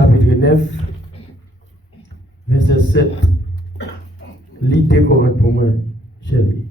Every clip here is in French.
chapitre 9, verset 7. Lis 2 Corinthes pour moi, chérie.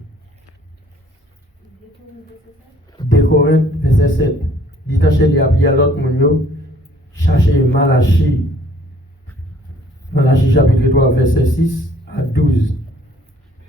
2 Corinthes, verset 7. Dites-en chérie, il y a l'autre monde, cherchez Malachie. Malachie chapitre 3, verset 6 à 12.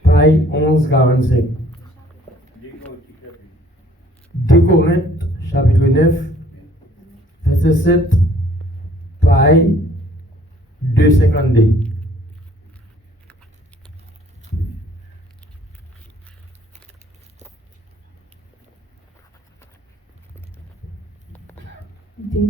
Paille 11, 45. 2 Corinthes, chapitre 9, verset 7, paille 2, 52.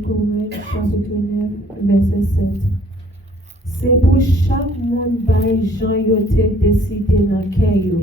Corinthiens chapitre 9, verset 7. C'est pour chaque monde bail Jean yote décidé dans cœur,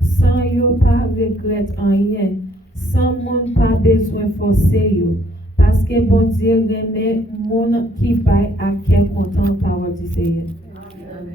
sans yo pas regret en rien, sans monde pas besoin forcer yo, parce que bon Dieu remet monde qui bail à cœur content parole du Seigneur.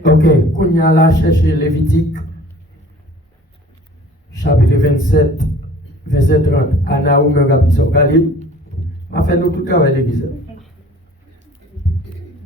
Ok, qu'on y a là chercher Lévitique, chapitre 27, verset 30. Anna ou me rappelle son Galil, m'a fait nous tout travail d'église.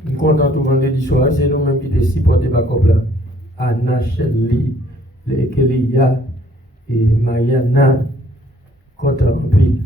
Nous sommes contents tout vendredi soir, c'est nous-mêmes qui décidons de porter par là. Anna, Shelly, Kelia et Mariana, contre un pays.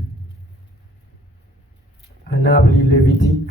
Anna a pris Lévitique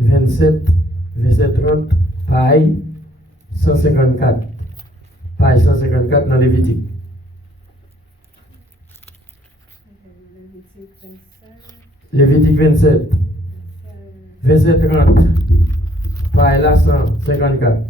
27, verset 30, paille 154. Paille 154 dans Lévitique. Lévitique 27. Verset 30, paille là 154.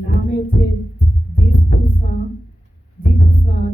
La mettez 10%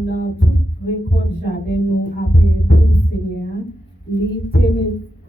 dans tout récolte jardin nous après pour le Seigneur. Les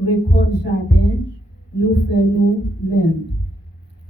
récolte jardin nous fait nous-mêmes.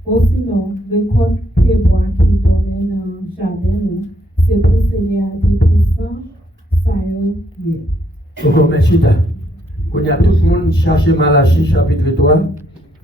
Ou sinon, récolte pied bois qui donne dans le jardin nous, c'est pour le Seigneur 10%. Donc, merci. Quand il y a tout le monde cherché Malachie, chapitre 3,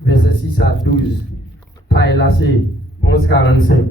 verset 6 à 12. Pareil là, c'est 11:45.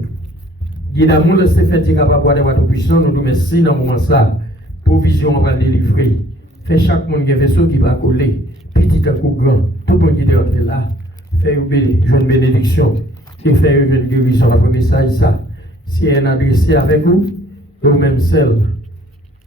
Il y a d'amour, c'est fait capable de votre puissance, nous nous merci dans le moment là. Provision, on va délivrer. Fait chaque monde qui a vaisseau qui va coller. Petit un coup grand. Tout le monde qui est entré là. Fait une bénédiction. Qui fait une guérison. Le premier message, ça. Si elle est adressée avec vous, et vous-même seul.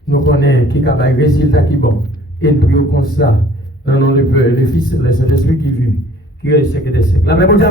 Nous connaissons qui a un résultat qui est bon. Et nous prions comme ça, dans le nom du Père, le Fils et le Saint-Esprit qui vit, qui est le siècle des siècles. Amen, bon Dieu,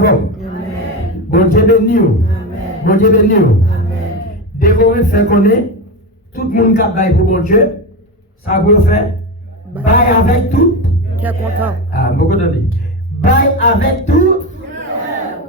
bon Dieu béni. Bon Dieu béni. Dès qu'on fait connaître, tout le monde qui a bail pour bon Dieu, ça vous fait bail avec tout. Qui est content. Ah, vous entendez? Bail avec tout.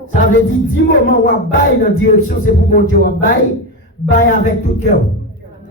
Ça veut dire 10 moments où on bail dans la direction, c'est pour bon Dieu, on bail avec tout cœur.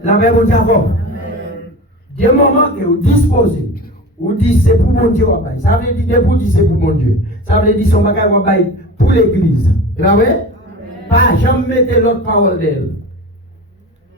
La même bon Dieu avant. Des moments que vous disposez, vous dites c'est pour mon Dieu. Ça veut dire pour dire c'est pour mon Dieu. Ça veut dire son bagage pour l'église. Vous voyez? Pas jamais mettre l'autre parole d'elle.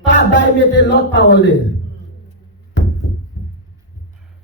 Pas mettre l'autre parole d'elle.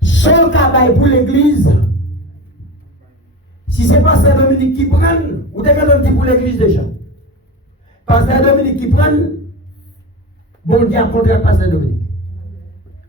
Son travail pour l'église. Si c'est Pasteur Dominique qui prend, vous devez le pour l'église déjà. Pasteur Dominique qui prend, bon Dieu a contrat Pasteur Dominique.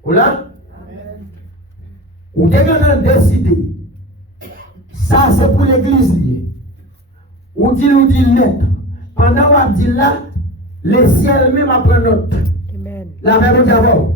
Voilà? Ou devez décider. Ça c'est pour l'église liée. Ou dit net. Pendant qu'on dit là, le ciel même apprend notre. La même d'abord.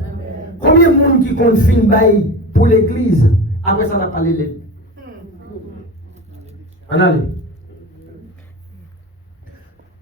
Combien de monde qui confine pour l'église? Après ça, on a parlé de on allez.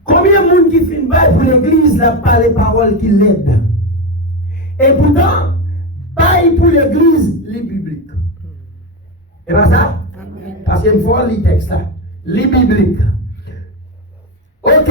Combien de monde qui finit pour l'église n'a pas les paroles qui l'aident? Et pourtant, bail pour l'église, les bibliques. Et pas ça? Parce qu'il faut les textes là. Les bibliques. Ok.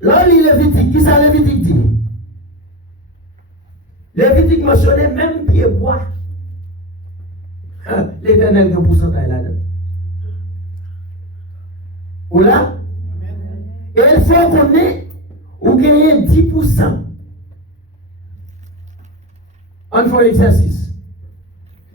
Là, il Lévitique. Qui ça Lévitique dit? Lévitique mentionnait même pied bois. L'Éternel qui pourcentage là-dedans. Ou là? Et il faut qu'on ait ou gagner 10%. On fait l'exercice.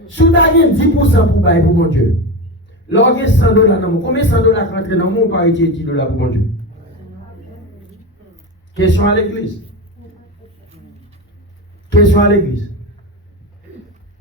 Si vous avez 10% pour bailler pour mon Dieu, lorsque $100 dans mon, combien $100 rentrent dans mon par $10 pour mon Dieu? Question à l'église. Question à l'église.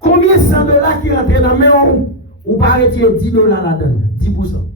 Combien de $100 qui rentrent dans la main ou pas retirer $10 là-dedans? 10%.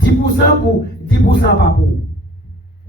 10% pour 10% pas pour.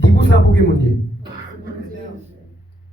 10% pour qui mon Dieu?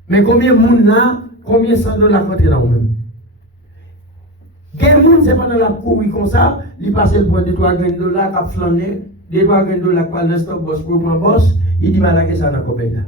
Mais combien de monde là, combien de $100 rentrent dans vous-même? Quel monde c'est pendant la courir comme ça, il passe le point de 3 grains de dollars, cap flaner, 2-3 grains de dollars, quoi, le stop boss pour mon boss, il dit malade que ça n'a pas payé.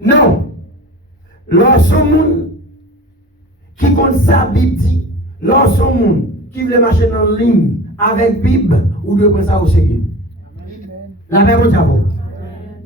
Non. Lorsqu'un monde qui compte ça, Bible dit, lorsqu'un monde qui veut marcher en ligne avec Bible, ou de prendre ça au sérieux. La même chose.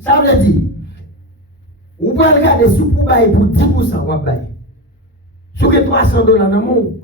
Ça veut dire, vous pouvez regarder sous pour bailler pour 10%, vous bailler. Sur que $300 dans le monde,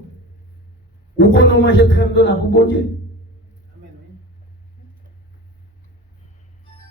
ou qu'on a mangé $30 pour bon Dieu.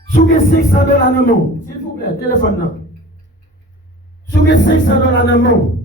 Sur que $500 dans le monde, s'il vous plaît, téléphone là. Sur que $500 dans le monde,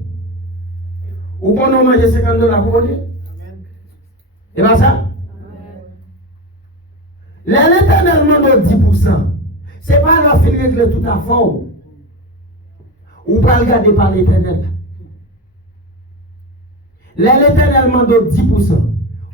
ou qu'on a mangé $50 pour bon Dieu. Et pas ça? L'Éternel demande 10%. Ce n'est pas leur fin régler tout à fond. Ou pas regarder par l'Éternel. L'Éternel demande 10%.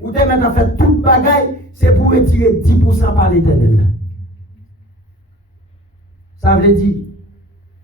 Ou te mettre à faire toute bagaille, c'est pour retirer 10% par l'Éternel. Ça veut dire,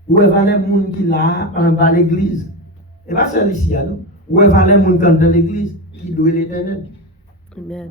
où est va les gens qui là, en bas de l'église? Et pas celle ici, non? Où est va les gens qui sont dans l'église, qui doit l'Éternel? Amen.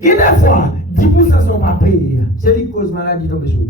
Et des fois, 10% ne sont pas payés. C'est lui qui cause maladie dans le jour.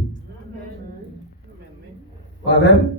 Amen.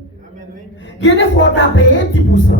Et des fois, on a payé 10%.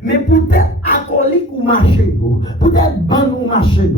Mais peut-être alcoolique ou marché, peut-être ban ou marché,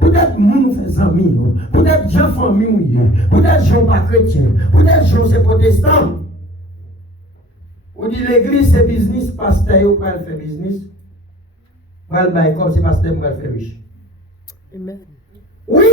peut-être moun ou fait amis, peut-être gens famille, peut-être gens pas chrétiens, peut-être gens c'est protestants. On dit l'église c'est business, pasteur ou pas faire business. Mal bail comme c'est pasteur pour faire riche. Amen. Oui,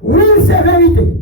oui, c'est vérité.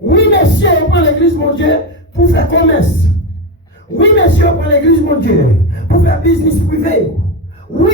Oui, monsieur, on prend l'église, mon Dieu, pour faire commerce. Oui, monsieur, on prend l'église, mon Dieu, pour faire business privé. Oui,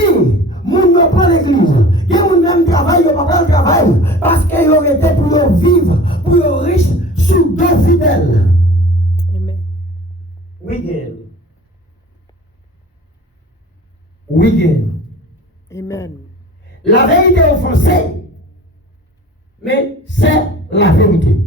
moun ne prend l'église. Et moun même travail, on pas le travail, parce qu'il aurait été pour vivre, pour riche, sous deux fidèles. Amen. Oui, oui, amen. La vérité offensée, mais c'est la vérité.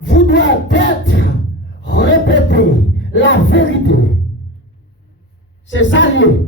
Vous devez être répéter la vérité. C'est ça lié.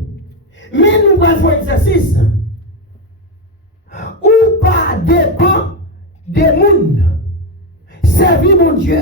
Mais nous allons faire exercice. Ou pas dépend des mondes. Servir mon Dieu.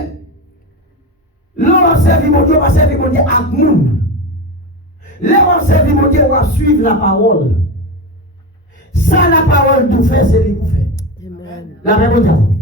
L'on servir mon Dieu, on va servir mon Dieu à monde. L'on servir mon Dieu, on va suivre la parole. Ça, la parole nous fait, c'est lui pour faire. La même chose.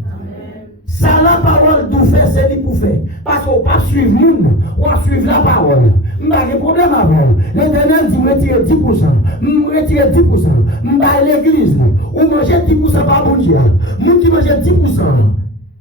Ça, la parole nous fait, c'est lui pour faire. Parce qu'on ne va pas suivre le monde, on va suivre la parole. Je n'ai pas de problème avant. L'Éternel dit retirer 10%. Retirer 10%. Je vais l'église. Ou manger 10% par mon Dieu. Moun qui mange 10%.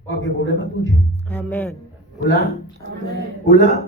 Pas de problème à tout Dieu. Amen. Oula? Amen. Oula? Amen.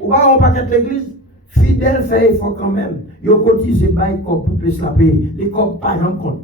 Ou pas on paquet l'église? Fidèle fait effort quand même. Yo cotise bail corps pour plus la payer. Les corps pas en compte.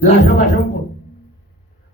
L'argent pas en compte.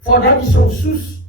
Faudra qu'ils sont sous.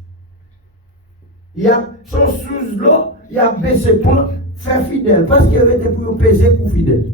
Il y a son sous l'eau, il y a baissé point, faire fidèle. Parce qu'il avait été pour peser pour fidèle.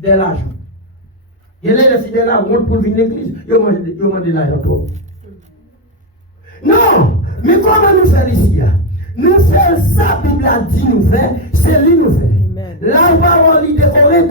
De l'argent. Il y a les fidèles là, on pour venir à l'église. Ils ont de l'argent trop. Non! Mais comment nous faisons ici? Nous faisons ça, la Bible a dit nous faire, c'est lui nous fait. Là, on va lui décorer,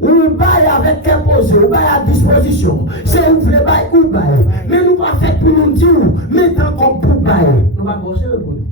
ou bail avec quel posé, ou bail à disposition. C'est où le bail ou bail. Mais nous pas fait pour nous dire, maintenant qu'on pour bail. Nous pas bosser pour nous.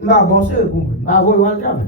Nous pas bosser pour nous. Nous pas voir le travail.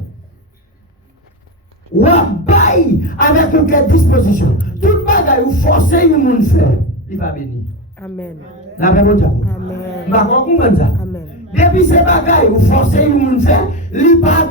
Ou bail avec une disposition. Tout bail ou forcer le monde faire, il va béni. Amen. La même chose. Amen. Ma comprendre ça. Amen. Depuis ces bagailles, vous forcez le monde faire, il pas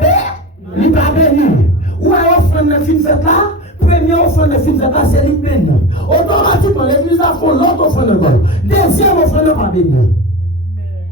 béni. Ou à offrande de fin fête là, première offrande de fin fête là, c'est lui béni. Automatiquement, l'église a fait l'autre offrande de God. Deuxième offrande de pas béni.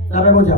La même chose.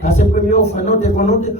Parce que première offrande,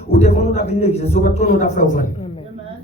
ou dès qu'on a venu l'église, c'est sur ton a fait offrande.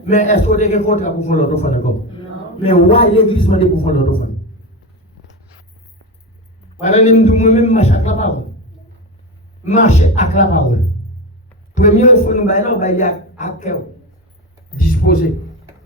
Mais est-ce qu'on a un contrat pour faire l'autre offrande de God? Mais ouais, l'église m'a dit pour faire l'autre offrande. Pendant que moi-même, marche avec la parole. Marcher avec la parole. Premier, il faut nous bailler à cœur. Disposer.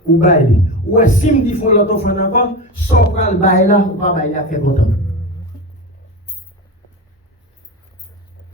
Ou bailler. Ou si me dit faut l'autre offrande encore, soit pas le bailler là, ou pas bailler à cœur content.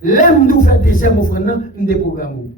L'aime nous faire deuxième offrande, nous déprogrammons.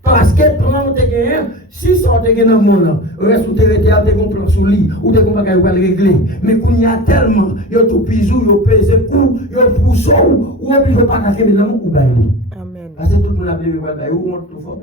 Parce que plan te gagné, si ça te gagné dans le monde, reste ou te rete à te plan sous lit, ou te pas va régler. Mais qu'on y a tellement, yo tout pisou, yo pèse coup, yo pousso, ou obligé pas casser dans ou bailler. Amen. Parce que tout le monde a bien bailler, ou monte tout fort.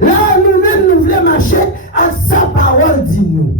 Là, nous-mêmes, nous voulons marcher à sa parole, dis-nous.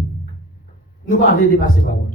Nous pas dépasser parole.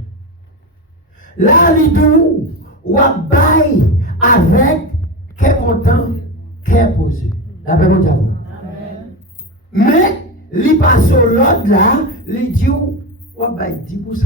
Là, les deux, ou à bailler avec qu'est content, qu'est posé. La paix mon diable. Mais, li passe l'autre là, li dit, ou bah 10%.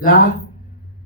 Là,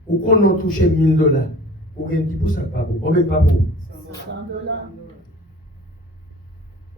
ou qu'on a touché $1000, ou gagne 10% pas pour. On veut pas pour. $100.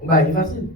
On va facile.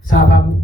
Ça va pas pour.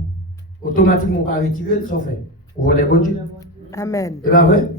Automatiquement, on va retirer le fait. Vous voyez les bons Dieu. Amen. Et bien vrai?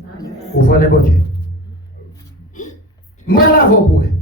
Vous voyez les bons Dieu. Moi, là, vous pouvez.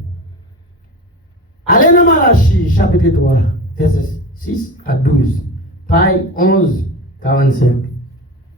Allez dans Malachie, chapitre 3, verset 6 à 12. Paille 11, 45.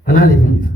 On a les livres.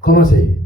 Commencez.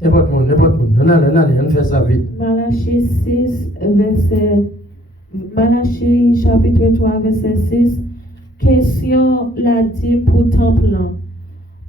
N'importe monde. On fait ça vite. Malachie 6, verset. Malachie, chapitre 3, verset 6. Question la dit pour temple.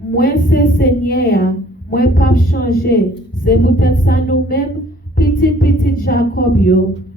Moi, c'est Seigneur, moi, pas changer. C'est peut-être ça nous-mêmes, petit Jacob,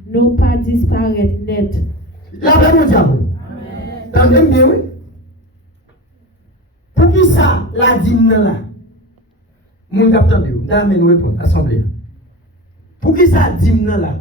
nous pas disparaître net. La paix mon diable. Amen. Bien, oui. Pour qui ça, la dîme là? Mon capteur, d'amener nous répondre, assemblée. Pour qui ça, dîme là?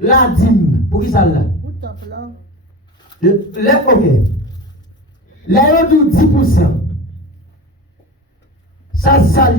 La dîme, pour qui ça là? Ok. Là, il y a 10%. Ça, c'est ça,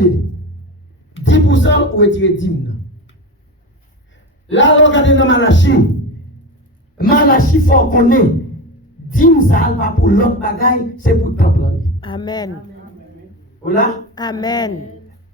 10% ou retirer 10%. Là, on regarde dans Malachie, il faut qu'on ait 10% ça pas pour l'autre bagaille, c'est pour le temple. Amen. Voilà? Amen.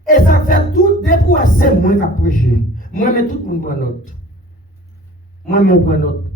Et ça fait tout depuis c'est moi qui prêché. Moi, mais tout le monde prend note. Moi, je prends note.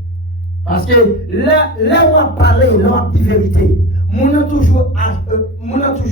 Parce que là, on a parlé, là, on a dit vérité. Mon a toujours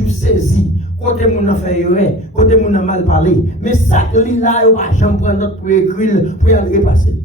saisi. Côté mon a fait erreur, côté mon a mal parlé. Mais ça, là, on va jamais prendre note pour écrire, pour y aller repasser.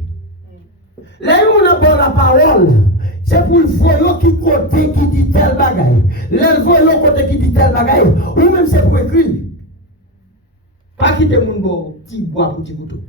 Là, on a bon la parole. C'est pour le voyant qui côté qui dit tel bagaille. Là, le voyant côté qui dit tel bagaille. Ou même c'est pour écrire. Pas quitter mon bon petit bois pour petit couteau.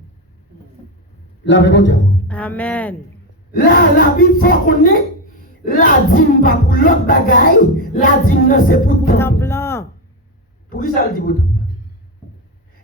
La réponse. Amen. Là, la Bible faut qu'on ait. La dîme pas pour l'autre bagaille. La dîme c'est pour le temple. Pour qui ça le dit pour le temple?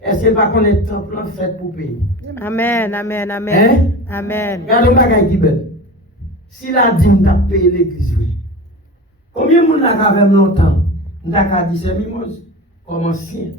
Est-ce que pas qu'on est temple fait pour payer? Amen, amen, amen. Hein? Amen. Regardez le bagaille qui belle. Si la dîme t'a payé l'église, oui. Combien de monde l'a quand même longtemps? On a dit c'est mimose. Comme ancien.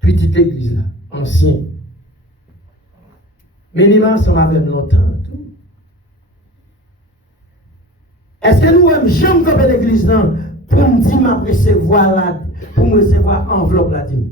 Petite église là, ancien. Mais les gens sont avec longtemps. Tout. Est-ce que nous avons jamais comme l'église là pour me dire ma recevoir la, pour me recevoir enveloppe la dîme?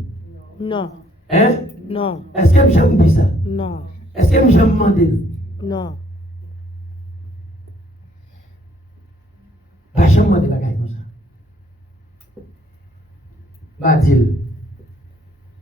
Non. Hein? Non. Est-ce que j'aime dire ça? Non. Est-ce que j'aime demander? Non. Pas jamais demander bagaille comme ça. Bah dire.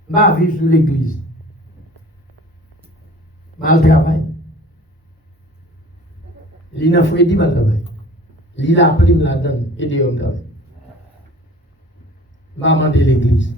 Bah vivre sur l'église. Mal travail. Il n'a pas dit mal travail. Il a appelé me la donne et des hommes travail. M'a demandé l'église.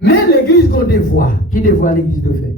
Mais l'église a des voix. Qui des voix l'église de fait?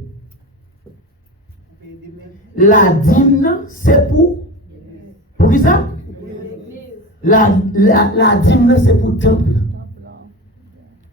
La dîme, c'est pour. Pour qui ça? La dîme, c'est pour le temple.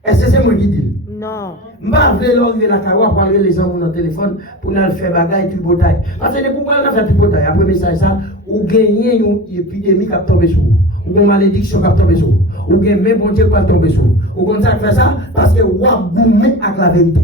Est-ce que c'est moi qui dis? Non. Je vais l'enlever la carotte pour aller les gens dans le téléphone pour nous faire bagaille tout bataille. Parce que pour nous faire tout bataille, après message ça, ou gagner une épidémie qui a tombé sur vous, ou une malédiction qui a tombé sur vous, ou gagner même bon Dieu qui a tombé sur vous. Ou comme ça fait ça parce que vous avez goumé avec la vérité.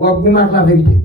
ou à mettre la vérité.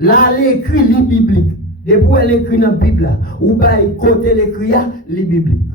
Là, l'écrit, les biblique. Depuis elle écrit dans la Bible, ou bien côté l'écrit, les biblique.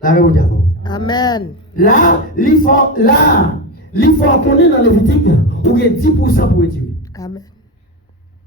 La vérité. Amen. Là, il faut qu'on est dans Lévitique, ou il y a 10% pour retirer. Amen.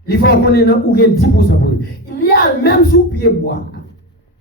Il faut qu'on est dans, ou il y a 10% pour retirer. Il y a même sous pied bois.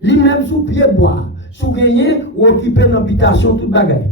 Il y a même sous pied bois. Sous gagner ou occuper une habitation, toute bagaille.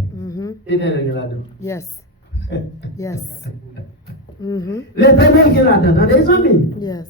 Et là-dedans. Yes. Yes. Les pénètres qui là-dedans, dans des amis. Yes.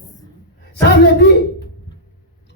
Ça veut dire,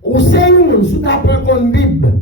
ou c'est nous, sous ta prend une Bible,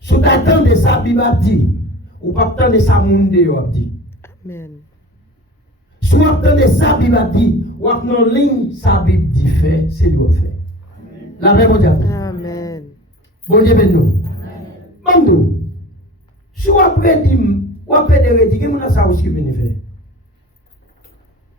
sous ta tente de sa Bible a dit, ou pas tant de sa monde a dit. Amen. Sous ta tente de sa Bible a dit, ou à non ligne sa Bible dit fait, c'est lui fait. La vraie bon Dieu. Amen. Bon Dieu ben nous. Bon nous. Si vous après dit, ou après de redire, qu'est-ce que ça aussi vient faire?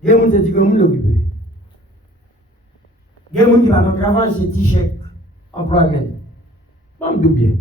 Qu'est-ce que dit comment l'occuper? Il y a des gens qui vont travailler sur t-shirt, employement. Bon, d'où bien.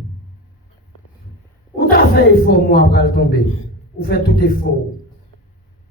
Ou t'as fait effort, moi, après le tomber. Ou fait tout effort.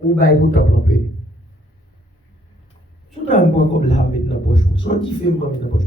Ou bien, pour t'envelopper. Si tu as un point comme là, mettre dans la poche, soit tu fais un point dans la poche.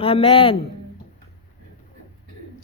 Amen.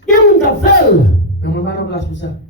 Il y a des gens qui fait. Mais on va dans place pour ça.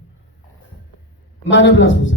On va dans place pour ça.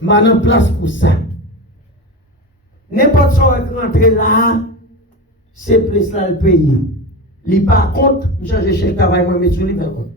On va dans place pour ça. N'importe qui rentre là, c'est plus là le pays. Il par contre, je change de chèque travail, moi, mais sur lui, par contre.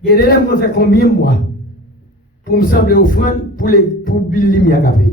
Il y a des gens qui fait combien de mois pour me sembler offrande pour Billy Miagapé.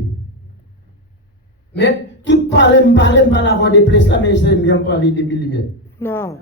Mais tout parler, pas l'avoir des places là, mais je bien parler de Billy Miagapé. Non.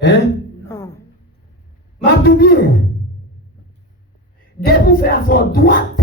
Hein? Non. Ma tout bien. Dès pour faire fort droite,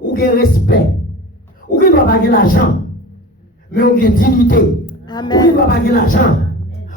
ou bien respect. Ou qui doit pas gagner l'argent, mais on gagne dignité. Amen. Ou qui doit pas gagner l'argent,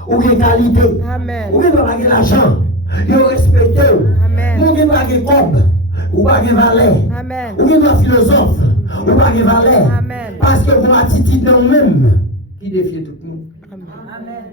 ou gagne qualité. Amen. Ou qui doit pas gagner l'argent, il respecte. Amen. Ou qui doit gagner cob, ou pas gagner valet. Amen. Ou qui doit philosophe, ou pas gagner valet. Amen. Parce que mon attitude dans nous-mêmes, qui défie tout le monde. Amen.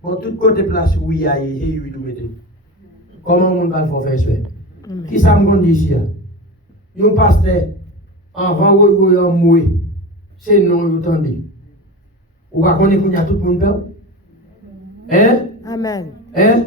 Bon, tout côté place où il y a et où il doit mettre. Comment on va faire ça? Qui ça me dit ici? Il y a un pasteur. Avant où il moué, c'est non, il attendez. Ou pas connaître qu'il y a tout le monde là? Hein? Amen. Hein?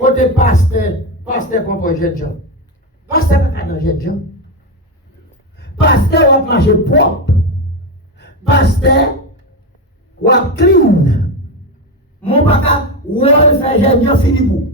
Côté pasteur prend pas jet de gens. Pasteur pas dans jet de gens. Pasteur va marcher propre. Pasteur va clean. Mon papa, ou fait jet de gens fini pour.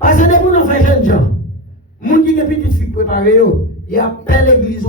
Parce que dès qu'on fait jet de gens, moun qui est petite fille préparée, il appelle l'église.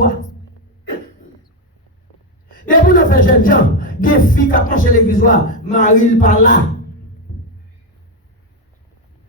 Et pour nous faire jeunes gens, des filles qui approchent l'église, Marie par là.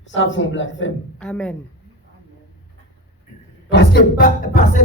Ça font black femme. Amen. Parce que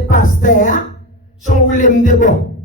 pasteur, son Willem de bon.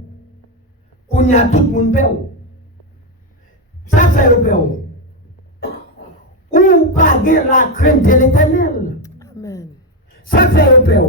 On y a tout le monde père. Ça fait au père. Ou pas la crainte de l'éternel. Amen. Ça fait au père.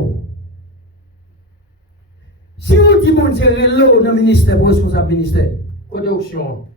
Si vous dites mon Dieu dans le ministère, pour responsable ministère, côté option.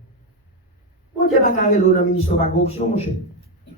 Mon Dieu pas carré dans le ministère, pas option, mon cher.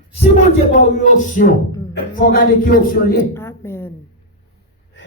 Si mon Dieu pas une option, il faut regarder qui option liée. Amen.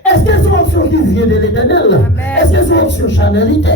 Est-ce que c'est une option qui vient de l'éternel? Est-ce que c'est une option chanelité?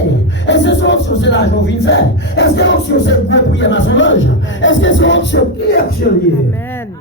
Est-ce que c'est une option c'est l'argent vient faire? Est-ce que c'est une option c'est le gros prière maçonnage? Est-ce que c'est une option qui est option liée? Amen.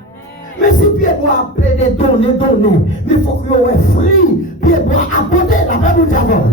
Mais si Pierre doit appeler des données, mais il faut qu'il y ait fruit, Pierre doit apporter la paix nous avons.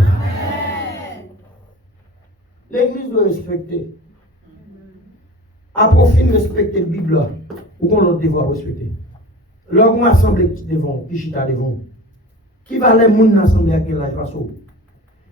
L'église doit respecter. À profit de respecter la Bible, ou qu'on doit devoir respecter. Lorsqu'on assemble qui devant, qui chita devant, qui va les moun assemblée avec l'âge passo?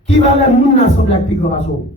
Qui va les moun assemblée avec Pico passo?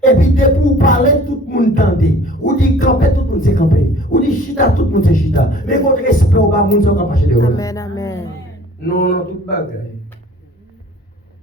Et puis, dès pour parler, tout le monde tendait. Ou dit camper, tout le monde s'est campé. Ou dit chita, tout le monde s'est chita. Mais contre respect, au bas, moun s'en va marcher devant. Amen. Amen. Non, tout bagaille.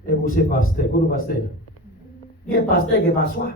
Et vous, c'est pasteur. Quoi, pasteur? Il y a pasteur qui n'est pas soi.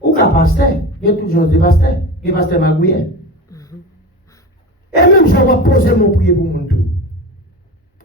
Ou qu'un pasteur, il y a toujours des pasteurs. Il y a pasteur magouillé. Et même, je vais poser mon prier pour mon tout.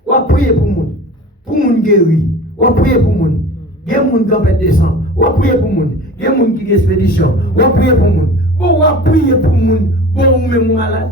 Ou à prier pour mon. Pour mon guéri. Ou à prier pour mon. Il y a des gens qui descend. Ou à prier pour mon. Il y a des gens qui ont expédition. Ou à prier pour mon. Ou à prier pour mon. Bon, ou même malade.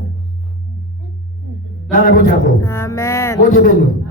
Là, bon Dieu, Amen. bon Dieu, nous.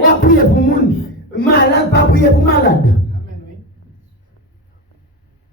On va prier pour le monde. Malade, pas prier pour malade.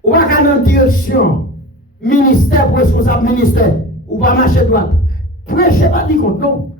On va aller en direction, ministère, responsable ministère, ou pas marcher droite. Prêchez pas dit compte, non.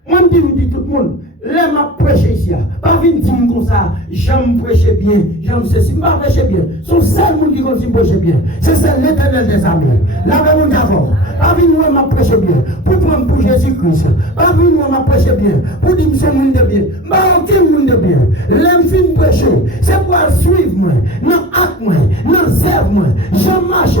Moi, je dis tout le monde, là, je prêche ici. Pas venir dire comme ça, j'aime prêcher bien, j'aime ceci, pas prêcher bien. C'est le seul monde qui continue prêcher bien. C'est l'éternel des armées. Là, mon d'accord. Pas venir moi, je prêche bien. Pour prendre pour Jésus-Christ. Pas venir moi, je prêche bien. Pour dire que c'est monde de bien. Pas aucun monde de bien. L'aime fin prêcher. C'est pour suivre moi, non acte moi, non serve moi. J'aime marcher,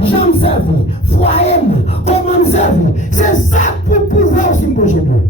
j'aime servir. Foyer moi, comment servir. C'est ça pour pouvoir aussi prêcher bien.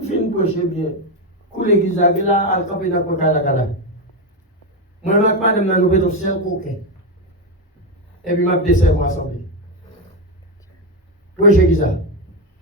Je ne prêche bien. Pour l'église, là, à camper dans le Kala. Moi, je ne madame dans nous seul coquin. Et puis, je vais descendre pour l'assemblée. Prêche l'église.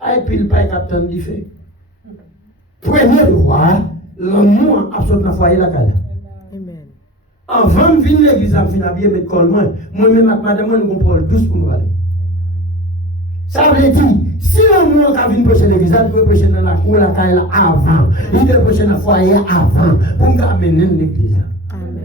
Aïe, puis le paille capitaine dit fait. Premier devoir, l'amour absolu dans le foyer la Kala. Avant de venir l'église, je vais bien mettre col. Moi-même, avec madame, nous comprenons tous pour nous aller. Ça veut dire, si l'amour a venu prêcher l'église, il doit prêcher dans la cour, la caille avant. Il doit prêcher dans le foyer avant. Pour nous amener l'église. Amen.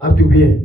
A tout bien.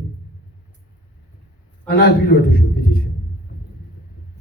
On a vu l'autre jour, petit frère.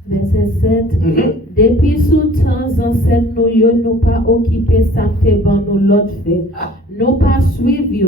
Verset 7. Depuis sous temps ancêtres, nous n'avons pas occupé ça nous l'autre fait. Nous pas suivi.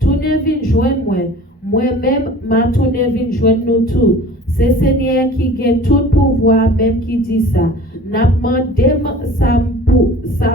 Tout ne vient joindre moi. Moi-même, ma tourné vient joindre nous tous. C'est Seigneur qui gagne tout pouvoir, même qui dit ça. N'a demandé ça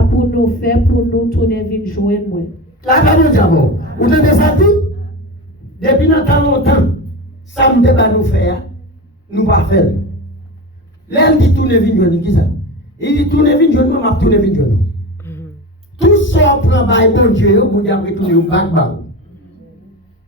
pour nous faire, pour nous tourner vient joindre moi. La parole d'abord. Vous avez ça dit? Depuis longtemps, ça me débat nous faire, nous pas faire. L'un dit tourner vient joindre, qui ça? Il dit tourner vient joindre, moi, tourner vient joindre. Tout ça prend par bon Dieu, vous dites après tourner au bac.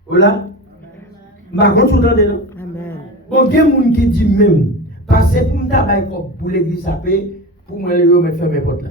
Voilà. Ma contre tout dans non. Bon, il y a des gens qui disent même, parce que pour me travailler pour l'église, ça paye, pour moi, les mettre fermer porte là.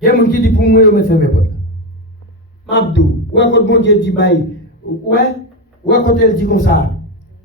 Il y a des gens qui disent pour moi, mettre fermer porte là. Mabdou, ou quand bon Dieu dit, ou quand elle dit comme ça,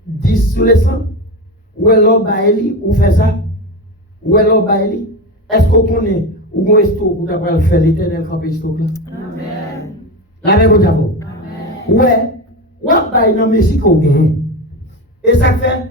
10 sous les 100, ou elle l'a baillé, ou fait ça, ou elle l'a baillé. Est-ce qu'on connaît, ou on est stock, ou d'après faire l'éternel camper stock là? Amen. La même chose. Ouais, ouais, dans Mexique, et ça fait,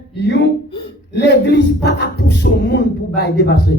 l'église pas à pousser au monde pour dépasser.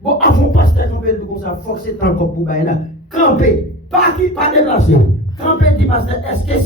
Bon, avant pasteur camper comme ça, forcer encore pour bailler là. Camper, pas déplacer. Camper dit pasteur, est-ce que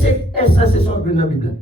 c'est son dans la Bible?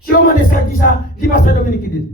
Si on m'a dit ça, dit pasteur Dominique qui dit.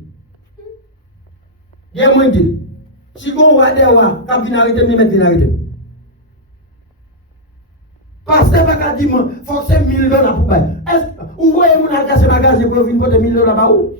Il y a moins dit. Si on va dire, quand vous arrêtez, vous mettez arrêter. Pasteur va dire, il faut que c'est $1000 pour bailler. Vous voyez, vous avez cassé ma gaz et vous venez pour $1000 par où?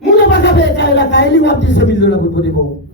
Vous n'avez pas capé la caille, vous avez dit $1000 pour côté par où?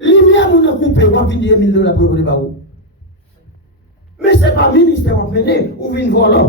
Lumière, vous n'avez coupé, vous avez dit $1000 pour côté par où? Mais ce n'est pas le ministère qui a mené, ou vient voler.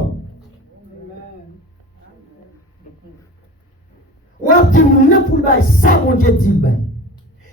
Vous avez dit, vous n'avez pas bailler, ça, mon Dieu dit,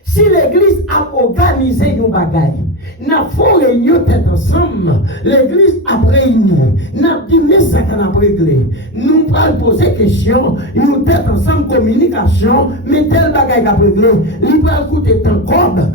si l'église a organisé une bagaille, n'a fait réunion tête ensemble, l'église a réuni, n'a dit mais ça qu'on a réglé. Nous allons poser question, nous tête ensemble communication, mais tel bagaille a réglé, il va coûter tant comme.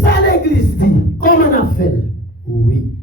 Ça l'église dit, comment on a fait? Oui.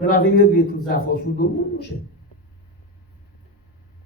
Mais la vie régler tout ça, il faut sous l'eau, mon cher.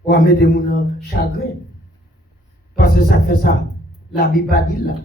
On va mettre des gens chagrin. Parce que ça fait ça. La Bible a dit là.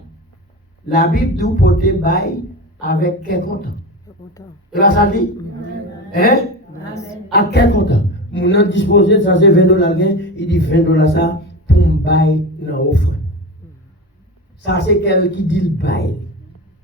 La Bible dit porter bail avec quel content. Et là, ça dit? Hein? À quel content? Mon a disposé, ça c'est $20, il dit $20 ça pour me bail dans l'offre. Ça c'est quel qui dit le bail.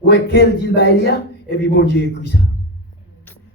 Ouais, quel dit le bail là? Et puis bon Dieu écrit ça.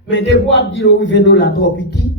Mais des fois, il dit $20 trop petit,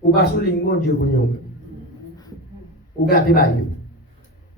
ou pas souligner mon Dieu qu'on y a. Ou gâter bail.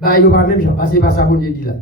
Bah, il n'y a pas même chose, parce que c'est pas ça que Dieu dit là.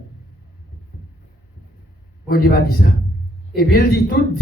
Bon Dieu va dire ça. Et puis il dit tout,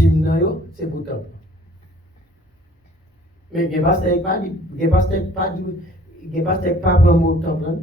c'est pour toi. Mais il n'y a pas prendre mot de temple.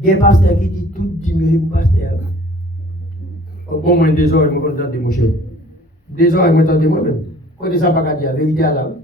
Il y a un pasteur qui dit tout diminuer pour pasteur. Bon, moi, désormais, je me contente de mon cher. Désormais, je me contente de moi-même. Quand ça pas dire, la vérité à là.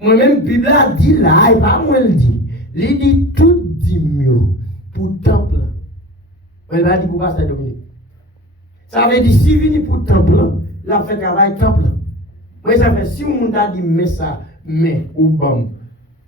Moi-même, la Bible a dit là, et pas moi, elle dit. Il dit tout diminuer pour le temple. Elle va dire pour pasteur Dominique. Ça veut dire, si vous venez pour le temple, la fait travail temple. Mais ça fait, si on a dit, mais ça, mais, ou bon,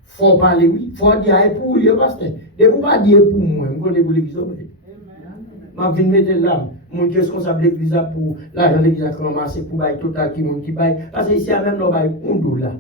faut parler, oui, faut dire, pour lui, pasteur. Et vous pas dire pour moi, je connais pour l'église. Je vais mettre là, mon Dieu responsable de l'église pour l'argent de l'église à ramasser pour bailler total qui monte qui baille. Parce que ici, même là, baille un dollar.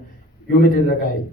Je mets dans la caille.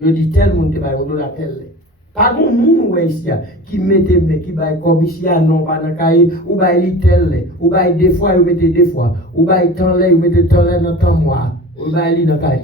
Je dis tel monde qui baille un dollar tel. Pas de monde ici qui mette mais qui baille comme ici non pas dans la caille ou baille tel ou baille deux fois, vous mettez deux fois ou baille tant là, vous mettez tant là dans tant mois ou baille dans la caille.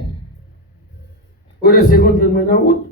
Au le second jour dans route,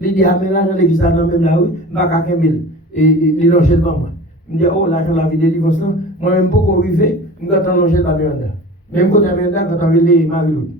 il dit ah mais là dans l'église dans même là oui, pas qu'à 15 000 et il longe le banc. Il dit oh l'argent la vie de délivrance là, moi même beaucoup arrivé, je vais t'allonger la viande. Même quand tu as quand tu as les Marie-Lou.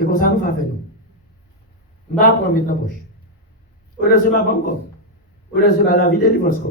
Et comme ça nous fait nous. Je vais prendre mettre dans la poche. Au lieu de se battre encore. Au lieu de se battre la vie de délivrance.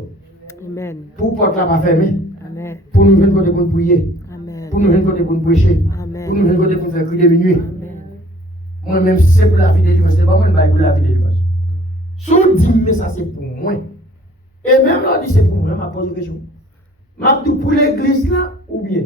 Amen. Pour porte la pas fermée. Amen. Pour nous venir côté pour prier. Amen. Pour nous venir côté pour prêcher. Amen. Pour nous venir côté pour faire crier de minuit. Amen. Moi-même, c'est pour la vie de délivrance. Ce n'est pas moi qui pour la vie de délivrance. Si on dit, mais ça c'est pour moi. Et même là, on dit c'est pour moi, je pose une question. Je dis pour l'église là, ou bien,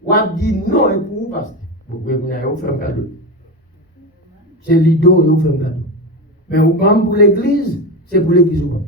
ou je dis non, et pour vous, parce que vous pouvez vous faire un cadeau. C'est l'idée, vous faire un cadeau. Mais ou pas pour l'église, c'est pour l'église ou pas.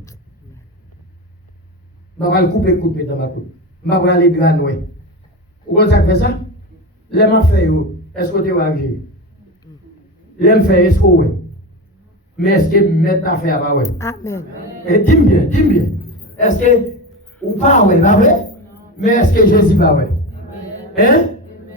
Je vais le couper dans ma coupe. Je vais aller granouer. Vous comprenez ça fait ça? Les m'a fait, est-ce que tu vas agir? Les m'a fait, est-ce que oui? Mais est-ce que mettre ta fait à pas ouais? Amen. Et dis-moi bien. Est-ce que, ou pas ouais, pas ouais? Mais est-ce que Jésus va ouais? Hein?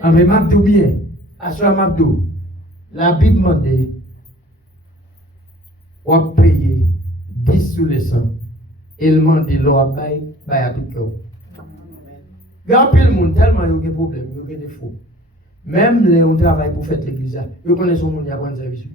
Ah, mais m'a dit bien. Assure m'a dit. La Bible m'a dit, on va payer 10 sur les 100. Il m'a dit, l'on va payer à tout cœur. Quand le monde tellement il y a des problèmes, il y a des défauts. Même les on travaille pour faire l'église, ils connaissent son monde qui a un service.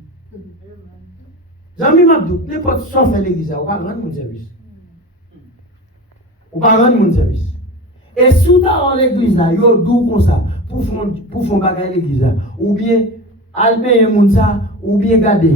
Zami m'a dit, n'importe quoi fait l'église, on va rendre mon service. On va rendre mon service. Et si vous avez l'église, il y a deux comme ça, pour faire bagaille l'église, ou bien almer mon ça, ou bien garder,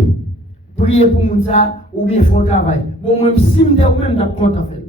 prier pour mon ça, ou bien faire un travail. Bon, même si je suis même d'accord compte à faire.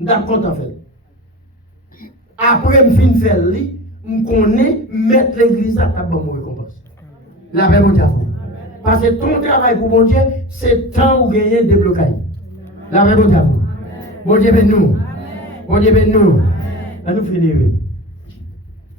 D'accord compte à faire. Après, je finis de faire, je connais mettre l'église à table de mon récompense. La paix, mon Dieu. Parce que ton travail pour mon Dieu, c'est temps où gagner des blocages. La paix, mon Dieu. Bon Dieu, ben nous. Bon Dieu, ben nous. À nous finir.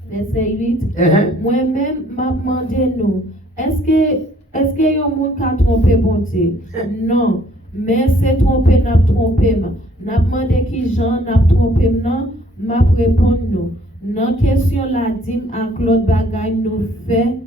Verset 8. Moi-même, m'a demandé nous. Est-ce que y a un monde qui a trompé bon Dieu? Non. Mais c'est trompé, n'a trompé. N'a demandé qui Jean n'a trompé, non. M'a répondu nous. Non, question la dîme à Claude Bagay nous fait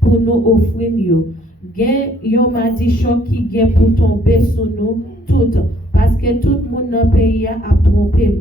pour nous offrir mieux. Gen yo malédiction qui gen pour tomber sur nous tout parce que tout le monde dans le pays a trompé.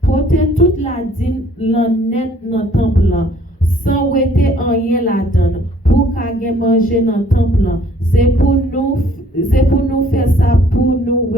Porter toute la dîme l'honnête dans le temple sans ouéter rien là-dedans pour qu'à manger dans le temple. C'est pour nous faire ça pour nous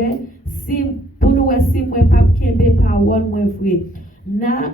si moi pas kembe parole moi vrai. Na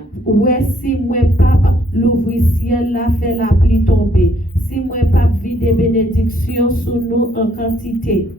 si moi pas l'ouvrir ciel la fait la pluie tomber. Si moi pas vide bénédiction sur nous en quantité.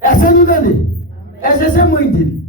Est-ce que nous donnez? Est-ce que c'est moi qui dis?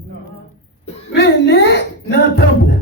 Mais dans le temple,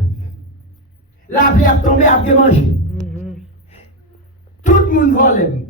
la pluie a tombé après manger. Tout le monde vole.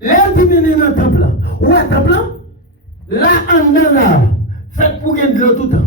Les diminués dans le temple, où est le temple? Là, en dedans là, faites pour gagner de l'eau tout le temps.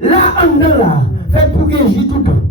Là, en dedans là, faites pour gagner tout le temps.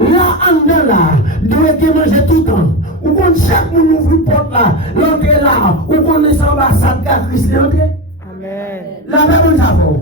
Là, en dedans là, doit manger tout le temps. Ou qu'on chaque monde ouvre porte là, l'entrée là, ou qu'on est sans ambassade car Christ l'entrée. Amen. La même chose.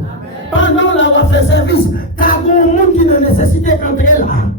Pendant là, on va faire service, car il y a un monde qui ne nécessite qu'entrer là.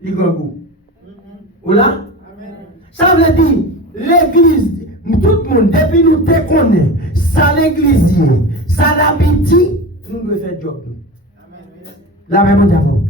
Il y a un goût. Ou là? Ça veut dire, l'église, tout le monde, depuis nous te connaissons, ça l'église, ça l'habitude, nous devons faire job. La même chose.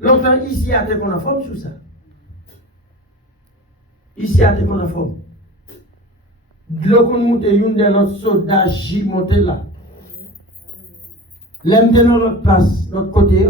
Longtemps, ici, à te qu'on a forme sur ça. Ici, à te qu'on a forme. l'eau qu'on monte, une de notre soldats J monté là. L'aime de notre place, notre côté,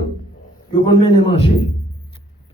yo qu'on mène manger.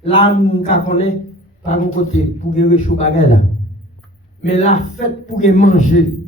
Là, on connaît par mon côté pour gagner chaud bagay là. Mais la fête pour manger.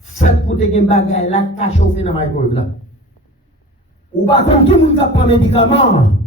Fête pour gagner bagay là, cache au fait dans ma microwave là. Ou pas comme tout le monde qui prend médicaments.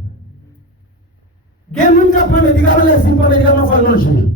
Gen moun qui prend médicaments, les filles prennent médicaments pour manger.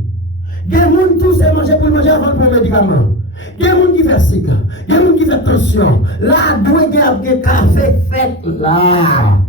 Gen moun tous c'est manger pour manger avant de prendre médicaments. Gen moun qui fait siga, gen moun qui fait tension. Là, doit garder café fait là.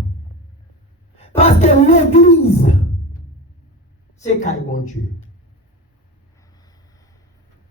Parce que l'église, c'est caille bon Dieu.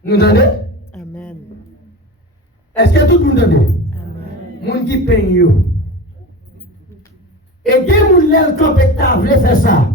Nous entendez? Amen. Est-ce que tout le monde entend? Amen. Moun qui peine yo. Et gen moun lèl campé ta vle faire ça.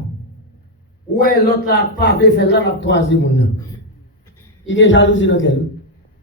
Ouais, l'autre là pas vle faire là la troisième moun. Il est jalousie dans quel?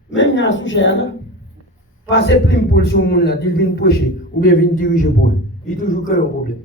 Même y a sous cher là. Passer prime pour sur moun là, il vient prêcher ou bien vient diriger pour lui. Il toujours qu'il y a un problème.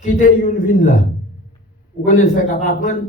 Quitter une vine là. Ou quand elle fait capable prendre,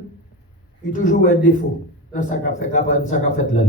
il toujours un défaut dans ça qu'a fait capable ça qu'a fait là.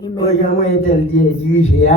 Il y a moyen tel diriger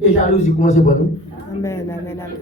et jalousie commence pour nous. Amen. Amen. Amen.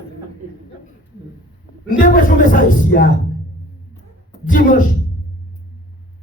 Nous devons mettre ça ici, dimanche.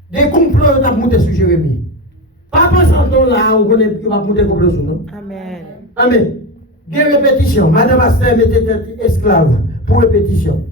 Des complots ont monté sur Jérémie. Pas pensant là, on connaît qu'il va monter complot sur nous. Amen. Amen. Des répétitions. Madame Astor était esclave pour répétition.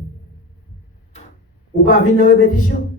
Ou pas venir en répétition.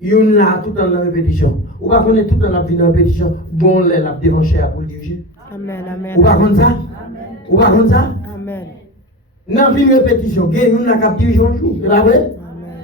Yon là tout dans la répétition. Ou pas connaître tout dans la venir en répétition. Bon, la dévancher pour le diriger. Amen. Amen. Ou pas comme ça? Ou pas comme ça? Amen. Dans une répétition, il y a une qui dirige un jour. C'est pas vrai?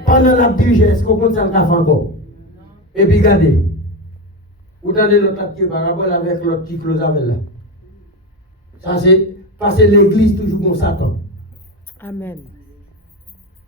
Pendant la dirige, est-ce qu'on compte ça le fait encore? Et puis regardez. Vous entendez l'autre qui parabole avec l'autre qui close avec là. Ça c'est parce que l'église toujours comme Satan. Amen.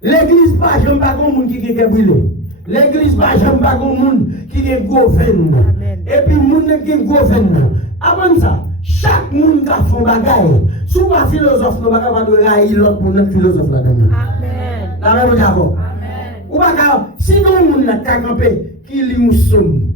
L'église pas jamais pas comme monde qui est brûlé. L'église pas jamais pas comme monde qui est gouverne. Et puis monde qui gouverne. Avant ça, chaque monde qui a fait bagaille, sous un philosophe, nous pas de railler l'autre monde philosophe là-dedans. Amen. La même d'accord. Amen. Ou pas si non monde là campé qui lit un somme.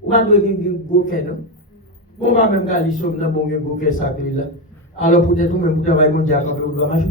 Ou pas de goké non. Bon va même garder somme dans bon goké sacré là. Alors peut-être même pour travailler mon diable ou doit marcher.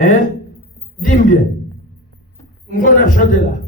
Hein? Dis-moi bien. On va chanter là.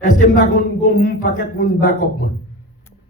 Est-ce que m'pa gon paquet moun bakop moi?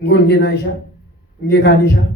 Ngon gen Aïcha, ngen Kanisha,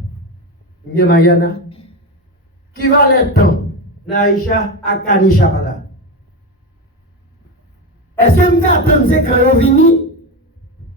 ngen Mayana. Qui va le temps Naïcha à Kanisha là? Est-ce que m'ka attendre c'est quand on vini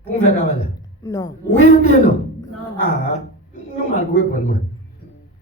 pour faire travail là? Non. Oui ou bien non? Non. Ah, nous mal répondre moi.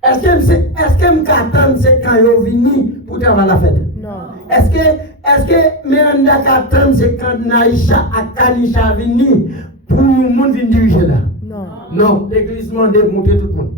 Est-ce que m'ka attendre c'est quand on vini pour travailler la fête? Non. Est-ce que Miranda attendre c'est quand Naïcha à Kanisha vini pour nous monde venir diriger là? Non. Non, l'église demande de monter tout le monde.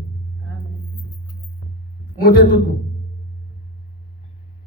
Monter tout le monde.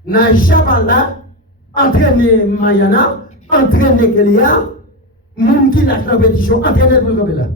Naïcha va là, entraîner Mayana, entraîner Kelia, monde qui lâche la compétition, entraîner tout le monde là.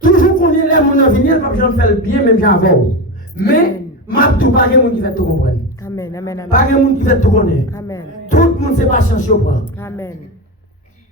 Toujours qu'on est là, mon avenir, pas besoin de faire le bien, même j'avance. Mais, ma tout pas de monde qui fait tout comprendre. Amen. Amen. Amen. Pas de monde qui fait tout connaître. Amen. Tout le monde c'est pas chance au prend. Amen.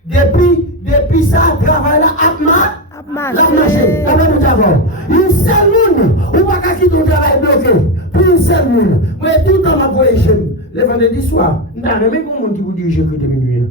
Depuis ça, travail là, a marché. La même d'abord. Une seule monde, ou pas qu'à quitter ton travail bloqué. Pour une seule monde. Moi, tout le temps, ma voyage, le vendredi soir, je n'ai même pas monde qui vous dirige que de minuit.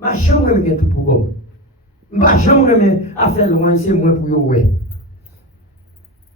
Ma chambre est tout pour vous. Ma chambre est à faire loin, c'est moins pour vous.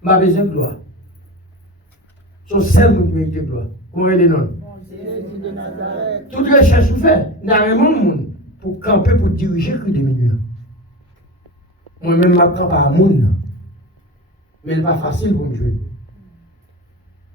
Ma besoin de gloire. C'est seul monde qui mérite de gloire. Comment est le nom? Toute recherche que je fais, je n'ai rien monde pour camper, pour diriger que des minutes. Moi-même, je ne campe pas à monde. Mais il n'est pas facile pour me jouer.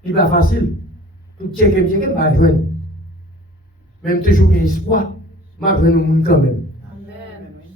Il n'est pas facile. Tout checker, je ne vais pas jouer. Même toujours qu'il y a espoir, je vais jouer au monde quand même.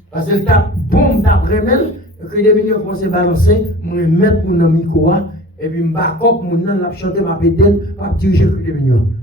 Parce que le tape, bon, tape remel, que des minutes commencent à balancer, je vais mettre mon micro, et puis je vais backup, je vais chanter ma pédale, pour diriger que des minutes.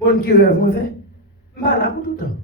Bon qui rêve, moi fait. Je suis là pour tout le temps.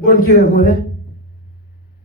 Bon qui rêve, moi fait.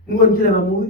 Bon qui va mourir.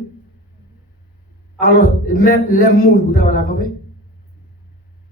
Alors, même les mourir pour avoir la campagne.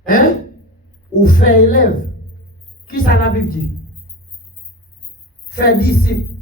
Hein? Ou faire élève. Qui ça la Bible dit? Faire disciple.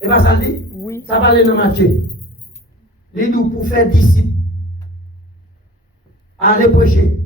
Et pas ça le dit? Oui. Ça parle dans Matthieu. Il dit pour faire disciples. Aller prêcher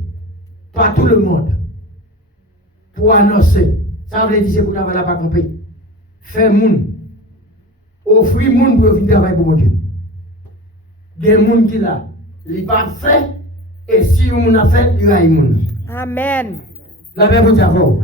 par tout le monde. Pour annoncer. Ça veut dire que vous n'avez pas compris. Faire moun. Offrir moun pour venir travailler pour mon Dieu. Il y a des gens qui là. Il pas fait. Et si on a fait, il y a des gens. Amen. La paix pour Diavo.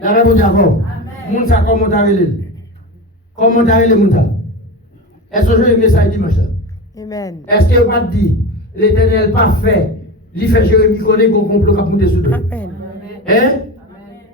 La paix pour Diavo. Moun sa comment t'arrêter? Comment t'arrêter moun sa? Est-ce que je le message dimanche? Amen. Est-ce que vous pas dit l'Éternel pas fait? Il fait Jérémie connaît qu'on complot cap monter sous deux. Amen. Hein?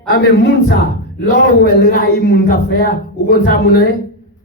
Ah mais moun sa, là où elle raille moun ka faire ou comme ça moun hein?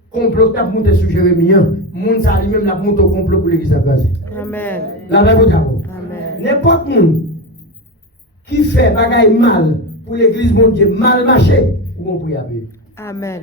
Complot cap monter sur Jérémie. Moun sa lui-même la monte au complot pour l'église à place. Amen. La paix pour Diavo. Amen. N'importe moun qui fait bagaille mal pour l'église mon Dieu mal marché ou on prie à paix. Amen.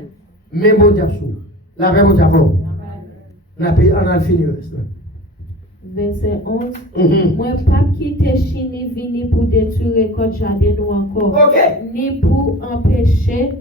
Mais bon Dieu sous. La paix pour Diavo. La paix on a fini. Verset 11. Moi pas quitter Chini vini pour détruire récolte jardin nous encore. OK. Ni pour empêcher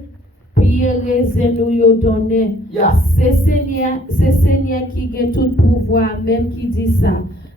piller raisin nous yo donner. Yeah. C'est Seigneur qui a tout pouvoir même qui dit ça.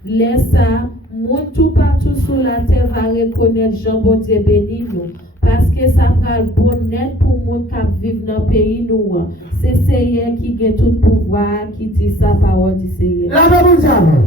Laisse ça, moi tout partout sur la terre va reconnaître Jean bon Dieu béni nous. Parce que ça fera le bonheur pour monde qui vivent dans le pays nous. C'est Seigneur qui a tout pouvoir qui dit ça parole du Seigneur. La paix pour Diavo.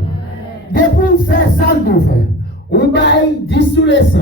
Depuis vous faire ça, vous faire. Ou bail 10 sous les 100.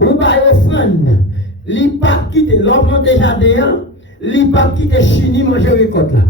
Ou bail offrande. Li pas quitter l'homme déjà dedans. Li pas quitter Chini manger récolte là.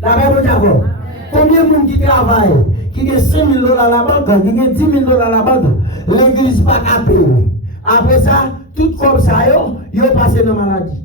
La paix pour Diavo. Combien de monde qui travaille, qui a 5 000 $ à la banque, qui a 10 000 $ à la banque, l'église pas qu'à payer. Après ça, tout comme ça, yo passé dans la maladie.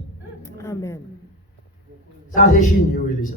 Amen. Ça c'est Chini, oui, ça.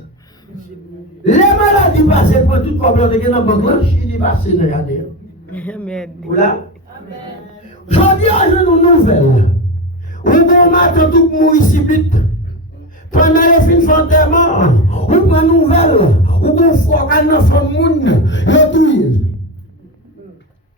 Les maladies passent pour tout comme l'on est dans la banque, Chini passe dans la dernière. Amen. Voilà. Je dis à une nouvelle. Ou bon matin, tout le monde ici vite. Pendant les fins d'enterrement, ou une nouvelle, ou bon froid, quand on fait le monde, tout.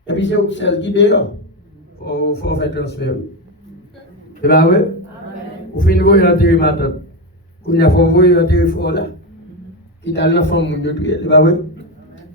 Et puis c'est celle qui est dehors. Il faut faire transfert. C'est pas vrai? Vous finissez de voir l'enterrer matin. Vous avez fait l'enterrer fort là. Il a l'enfant monde de tout. C'est pas vrai?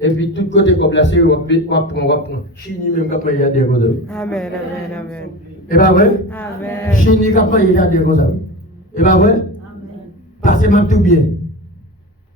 Et puis tout côté comme là, c'est on prend. Chini même quand il y a des choses. Amen. Amen. Amen. C'est pas vrai? Amen. Chini quand il y a des choses. C'est pas vrai? Parce que m'a tout bien.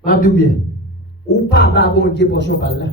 M'a tout bien. Ou pas bah bon Dieu portion par là.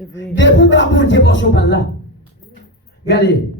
Depuis bah bon Dieu portion par là. Regardez.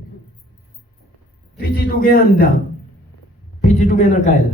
Petit tout gain dedans. Petit tout gain dans caille là.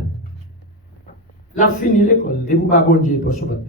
La fini l'école, depuis bah bon Dieu portion par là.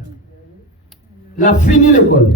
La fini l'école.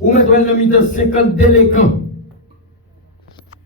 Ou mettre dans mi-temps 50 délinquants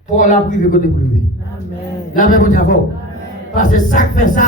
pour la privée côté privé. Amen. La même Dieu avant. Parce que ça fait ça.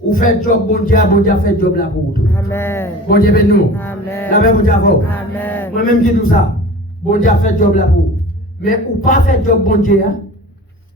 Ou fait job bon Dieu fait job là pour vous. Amen. Bon Dieu ben nous. Amen. La même Dieu avant. Amen. Moi-même qui dis ça. Bon Dieu fait job là pour vous. Mais ou pas fait job bon Dieu.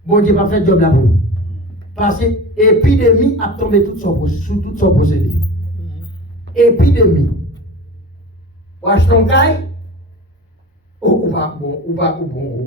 Bon Dieu pas fait job là pour vous. Parce que l'épidémie a tombé sous tout son procédé. Épidémie. Wash ton caille. Ou pas bon,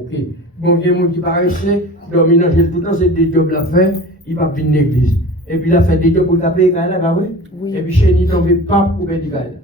ok. Bon, il y a des gens qui paraissent, dominant tout le temps, c'est des jobs à faire, il va venir l'église. Et puis il a fait des jobs pour le payer, là, oui. Et puis chez nous, tombe pas pour payer le caille.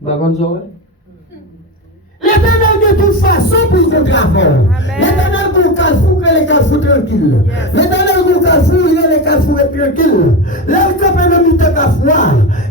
Bah, comme ça, l'Éternel de toute façon pour qu'on travaille. L'Éternel pour Carrefour, les Carrefour tranquilles. L'Éternel pour Carrefour, les Carrefour tranquilles. L'Éternel n'a mis de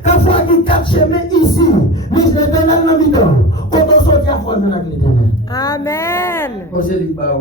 Carrefour qui 4 chemins ici. Mais l'Éternel n'a mis dedans. Quand on sort à fond, on a l'Éternel. Amen. Quand c'est lui, bah,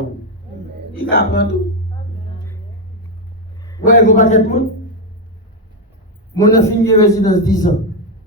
il apprend tout. Ouais, vous pas de monde. Mon a fini résidence 10 ans.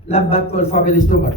La batte pour le faire l'estomac.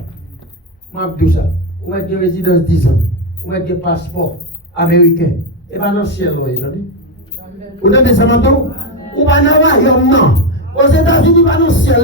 Moi, je dis ça. Ou est-ce que résidence 10 ans, ou est-ce que passeport américain, et pas dans le ciel, vous entendez? Vous entendez ça maintenant? Ou pas dans le royaume, non. Aux États-Unis, pas dans le ciel,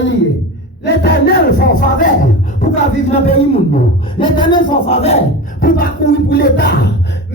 l'Éternel fait en faveur pour pas vivre dans le pays monde. L'Éternel fait en faveur pour pas courir pour l'État.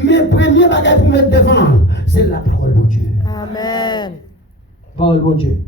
Mais premier bagage pour mettre devant, c'est la parole de Dieu. Amen. Parole de Dieu.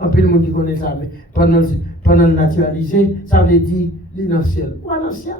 Un peu de monde qui connaît ça, mais pendant le naturalisé, ça veut dire il est dans le ciel. Ou dans le ciel?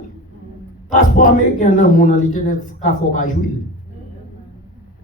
Passeport américain dans mon l'Éternel ne faut pas jouer.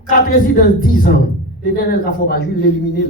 4 résidents 10 ans, l'Éternel ne faut pas jouer, l'éliminer.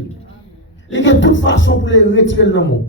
Il y a toute façon pour les retirer dans le monde.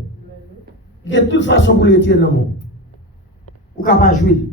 Il y a toute façon pour les retirer dans le monde. Ou capable de jouer.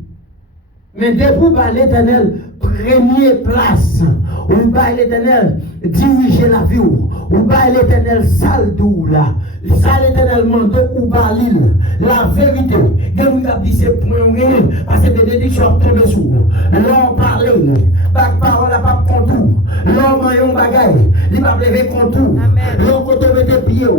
Mais depuis par l'Éternel, première place, ou par l'Éternel, diriger la vie, ou par l'Éternel, salle d'où là, ça l'Éternel mando ou par l'île, la vérité, que nous avons dit c'est point rien, parce que bénédiction tombe sous, l'on parle, pas parole à pas contour, l'on maillon bagaille, il va lever contour, l'on côté de pied,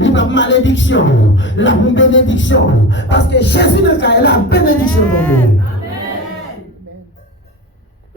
il va malédiction, la bénédiction, parce que Jésus ne caille la bénédiction tombée.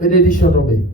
Bénédiction tombée.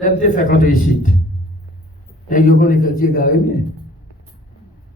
L'aime te faire quand tu es ici. Et je connais que Dieu garde bien.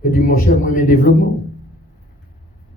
Je dis, mon cher, moi, mes développements.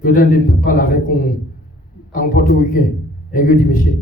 Je donne parler avec un portoricain. Et je dis, monsieur,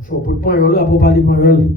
je suis pour le là pour parler pour le.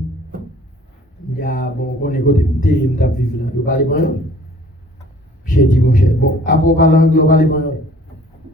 Il y a, bon, on est côté, je suis vivre là. Je parle pour le. J'ai dit, mon cher, bon, après parler anglais, je parle pour le.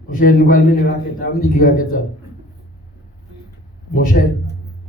Mon cher, nous allons mener la raquette. Je me dis qu'il y a raquette. Mon cher,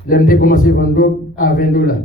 j'ai commencé à vendre à $20.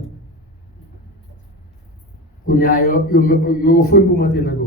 Il a offert pour monter dans le.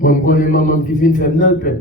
Moi, je connais maman qui fait faire dans le pain.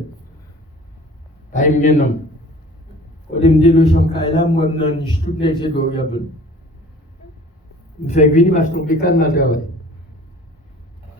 Je suis un homme. Quand je me dis que je suis là, moi, je suis tout le monde. Je fais venir, je suis tombé dans le travail.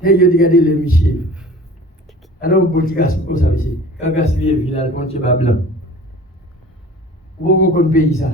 Et je dis, regardez les Michel. Alors, vous pouvez dire comme ça, monsieur. Quand vous avez vu là, le compte est blanc. Vous pouvez payer ça.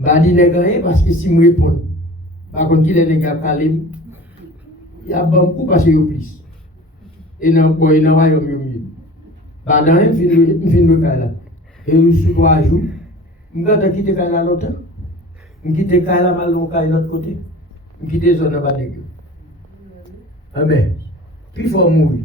Je dis, les parce que si je réponds, par contre, il y a des parlé, il y a beaucoup parce qu'il y a plus. Et dans le royaume, il y a dans un film de cas là. Et sur 3 jours, je vais quitter le cas là longtemps. Je quitte le cas là, mal au cas de l'autre côté. Je quitte la zone de Badeg. Amen. Puis il faut mourir.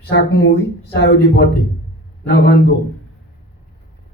Chaque mourir, ça a déporté. Dans le vent.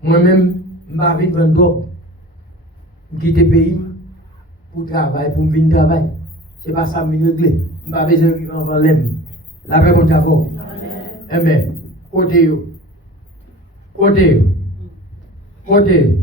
Moi-même, je vais vivre dans le dos. Je quitte le pays pour travailler, pour venir travailler. Ce n'est pas ça que je règle. Je n'ai pas besoin de vivre en l'aime. La paix contre avant. Amen. Côté yo. Côté yo. Côté yo.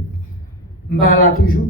Je vais là toujours.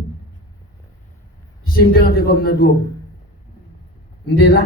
Si je suis comme dans le dos, je suis là.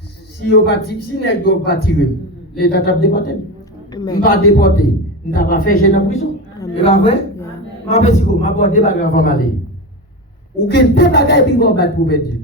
Si vous n'êtes pas tiré, l'État t'a déporté. Je ne vais pas déporter. Je ne vais pas faire gêner en prison. C'est pas vrai? Je vais dire que je vais avoir des bagages pour aller. Ou que des bagages qui vont battre pour me dire.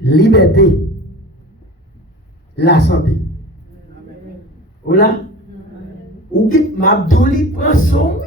Liberté. La santé. Voilà. Ou que Mabdouli prend son.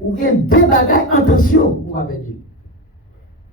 Ou que des bagages, attention, pour me dire.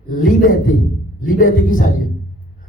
Liberté. Liberté qui s'allie.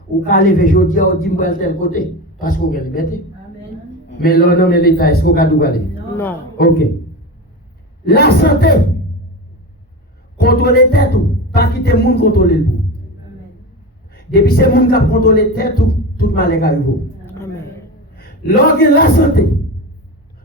Ou quand les veut dire, on dit tel côté. Parce qu'on a liberté. Mais l'homme et l'État, est-ce qu'on a tout aller? Non. Ok. La santé. Contrôler tête tout. Pas quitter le monde contrôler le bout. Depuis c'est le monde qui a contrôlé tête tout malheur arrive. Amen. L'organe la santé.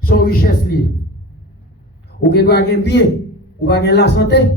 Son richesse liée. Ou qui doit gagner bien. Ou va gagner la santé.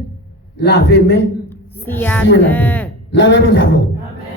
Laver main. Si y a bien. Laver main d'abord.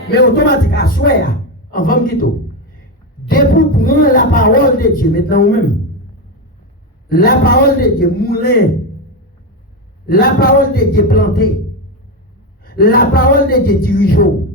Mais automatiquement, à souhait, en vente qui tout. Depuis prendre la parole de Dieu, maintenant vous-même. La parole de Dieu moulin. La parole de Dieu plantée. La parole de Dieu dirigeant.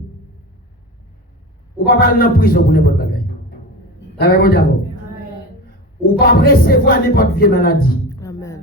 Ou pas parler dans la prison pour n'importe quoi. La réponse d'abord. Ou pas recevoir n'importe quelle maladie. Amen.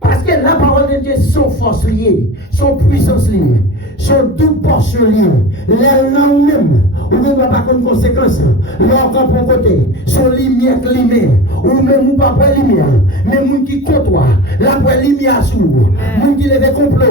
Parce que la parole de Dieu, son force liée, son puissance liée, son double portion liée. Les langues même, ou ne va pas comme conséquence, leur camp pour côté, son lumière climée, ou même ou pas pour lumière, mais moun qui côtoie, la pour lumière sous, moun qui lève complot,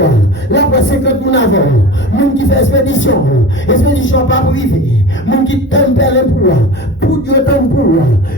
la pour 50 moun avant, moun qui fait expédition pas privée, moun qui tempère les pour Dieu tant pour,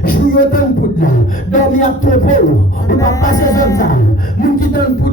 jouer tant pour là, dormir à ton pot, ou pas passer comme ça, moun qui donne pour,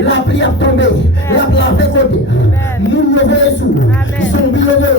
la pluie a tombé, la plave côté, moun levé sous, son bilevé,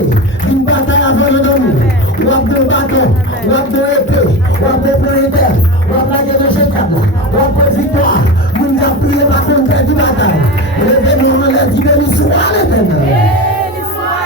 une bataille avant le dormir, ou à de bâton, ou à de épée, ou à de prolétaire, ou à la guerre de G4, ou à de victoire, moun a prié par contre du bataille, levez-nous en l'air, dit béni soit l'Éternel. Béni soit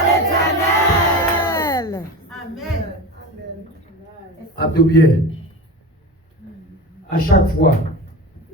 l'Éternel. Amen. Abdou bien. À chaque fois,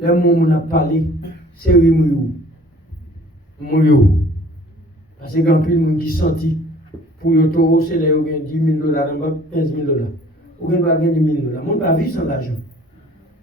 le moment où on a parlé, c'est oui, mouillou. Parce que quand il y a qui senti pour y taureau, c'est là où il y a 10 000 dollars, 15 000 dollars. Ou il y a 10 000 dollars. Mon pas vivre sans l'argent.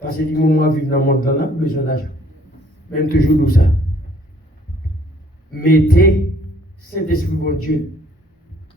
Parce que du moment où vivre dans le monde, on a besoin d'argent. Même toujours tout ça. Mettez Saint-Esprit bon Dieu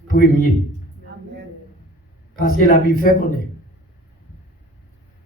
premier. Parce que la Bible fait qu'on est.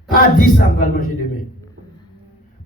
Pas 10 ça va manger demain.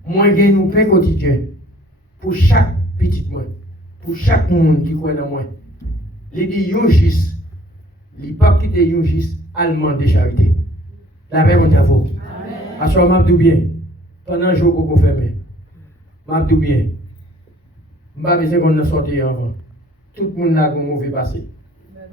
Moi, j'ai nous pain quotidien pour chaque petit moi, pour chaque monde qui croit dans moi. Il dit Yongis, il pas quitter Yongis, allemand de charité. La paix, mon Dieu. À ce moment, tout bien. Pendant un jour, qu'on ferme. M'a tout bien. M'a besoin qu'on a sorti avant. Tout le monde a un mauvais passé.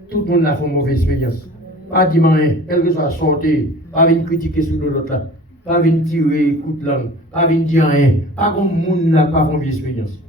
Tout le monde a fait une mauvaise expérience. Pas dire rien, quel que soit sorti, pas venir critiquer sur l'autre là. Pas venir tirer coup de langue, pas venir dire rien. Pas comme le monde n'a pas fait une vieille expérience.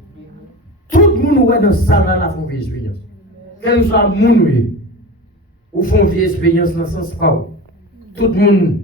Tout le monde est dans ça là, a fait une vieille expérience. Quel que soit le monde, ou font une vieille expérience dans le sens pas. Tout le monde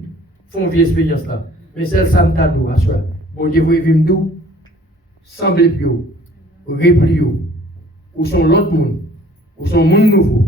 fait une vieille expérience là. Mais celle ça me t'a dit à soi. Bon Dieu, vous vivez d'où? Semblez plus, repliez, ou sont l'autre monde, ou sont monde nouveau.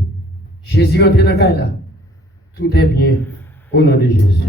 Jésus rentre dans le cas là. Tout est bien au nom de Jésus.